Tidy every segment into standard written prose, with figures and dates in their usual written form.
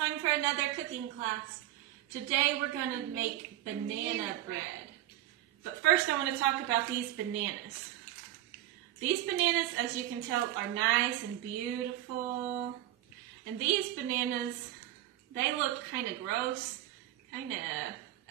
Time for another cooking class. Today we're going to make banana bread. But first I want to talk about these bananas. These bananas, as you can tell, are nice and beautiful. And these bananas, they look kind of gross, kind of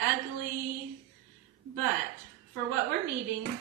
ugly. But for what we're needing,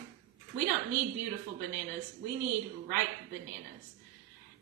we don't need beautiful bananas. We need ripe bananas.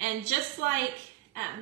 And just like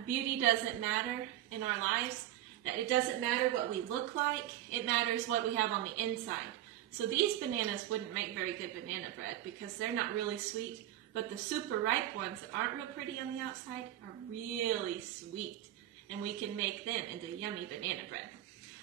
beauty doesn't matter in our lives, that it doesn't matter what we look like, it matters what we have on the inside. So these bananas wouldn't make very good banana bread because they're not really sweet, but the super ripe ones that aren't real pretty on the outside are really sweet, and we can make them into yummy banana bread.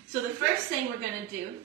So the first thing we're going to do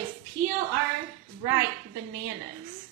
is peel our ripe bananas.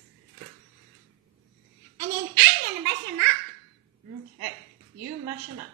And then I'm going to mush them up. Okay, you mush them up.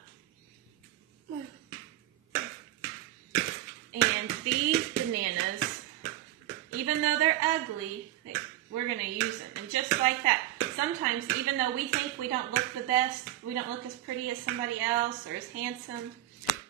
And these bananas, even though they're ugly, we're going to use them. And just like that, sometimes even though we think we don't look the best, we don't look as pretty as somebody else or as handsome,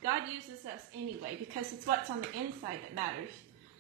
God uses us anyway because it's what's on the inside that matters,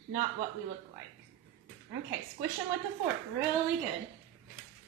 not what we look like. Okay, squish them with the fork really good.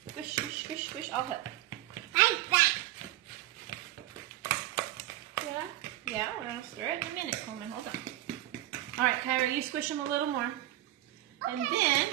Squish, squish, squish, squish. I'll help. Like that. Yeah, we're going to stir it in a minute, Coleman. Hold on. All right, Kyra, you squish them a little more. Okay. And then,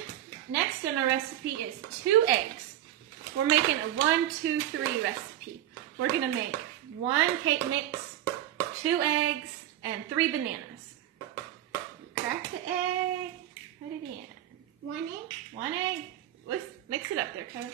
next in our recipe is 2 eggs. We're making a 1, 2, 3 recipe. We're going to make 1 cake mix, 2 eggs, and 3 bananas. Crack the egg, put it in. 1 egg? 1 egg. Let's mix it up there, Kyra.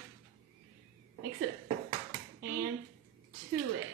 Mix it up. And 2 eggs.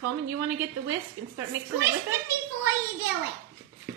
Coleman, you want to get the whisk and start mixing it with it? Squish them before you do it.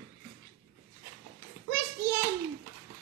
Squish the egg.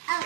Oh.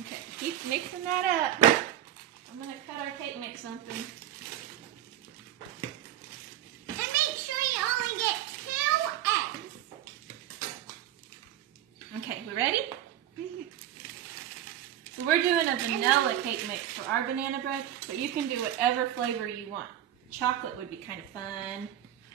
Okay, keep mixing that up. I'm going to cut our cake mix open. And make sure you only get 2 eggs. Okay, we ready? So we're doing a vanilla cake mix for our banana bread, but you can do whatever flavor you want. Chocolate would be kind of fun.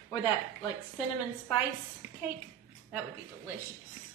Or that like cinnamon spice cake. That would be delicious.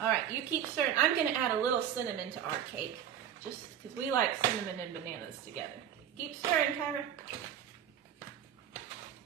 Alright, you keep stirring. I'm going to add a little cinnamon to our cake. Just because we like cinnamon and bananas together. Keep stirring, Kyra.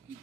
You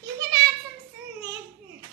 can add some cinnamon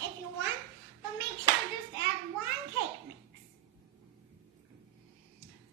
if you want, but make sure just add 1 cake mix.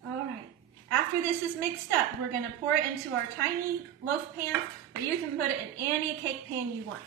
Alright. After this is mixed up, we're going to pour it into our tiny loaf pans, or you can put it in any cake pan you want.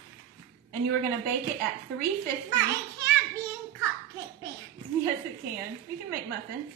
And you are going to bake it at 350. But it can't be in cupcake pans. Yes, it can. You can make muffins.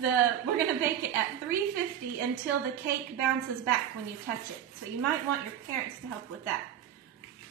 We're going to bake it at 350 until the cake bounces back when you touch it. So you might want your parents to help with that.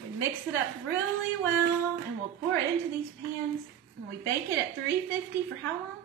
We mix it up really well, and we'll pour it into these pans. And we bake it at 350 for how long,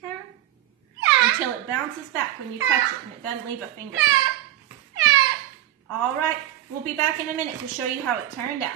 Kara? Until it bounces back when you touch it and it doesn't leave a fingerprint. All right, we'll be back in a minute to show you how it turned out.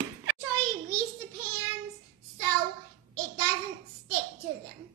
Make sure you grease the pans so it doesn't stick to them.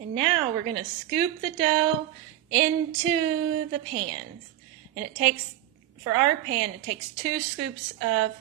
And now we're going to scoop the dough into the pans. And it takes, for our pan, it takes 2 scoops of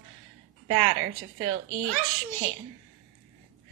batter to fill each pan.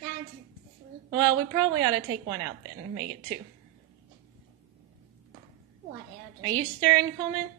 Down to 3. Well, we probably ought to take 1 out then and make it 2. What else? Are you stirring, Coleman?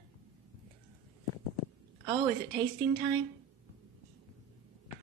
Oh, is it tasting time?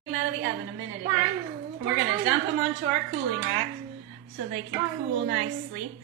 Came out of the oven a minute ago. We're going to dump them onto our cooling rack so they can cool nicely.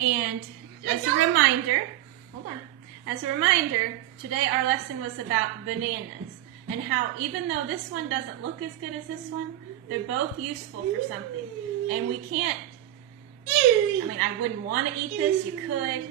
And as a reminder, hold on. As a reminder, today our lesson was about bananas and how even though this one doesn't look as good as this one, they're both useful for something. And we can't, I mean, I wouldn't want to eat this, you could,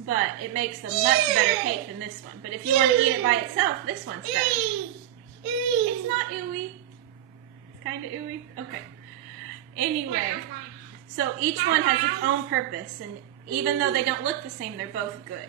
but it makes a much better cake than this one. But if you want to eat it by itself, this one's better. It's not ooey. It's kind of ooey. Okay. Anyway, so each one has its own purpose, and even though they don't look the same, they're both good.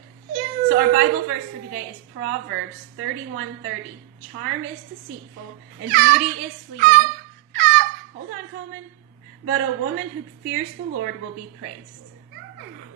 So our Bible verse for today is Proverbs 31:30. Charm is deceitful, and beauty is fleeting. Hold on, Coleman. but a woman who fears the Lord will be praised.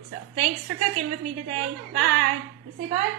So thanks for cooking with me today. Bye. Say bye.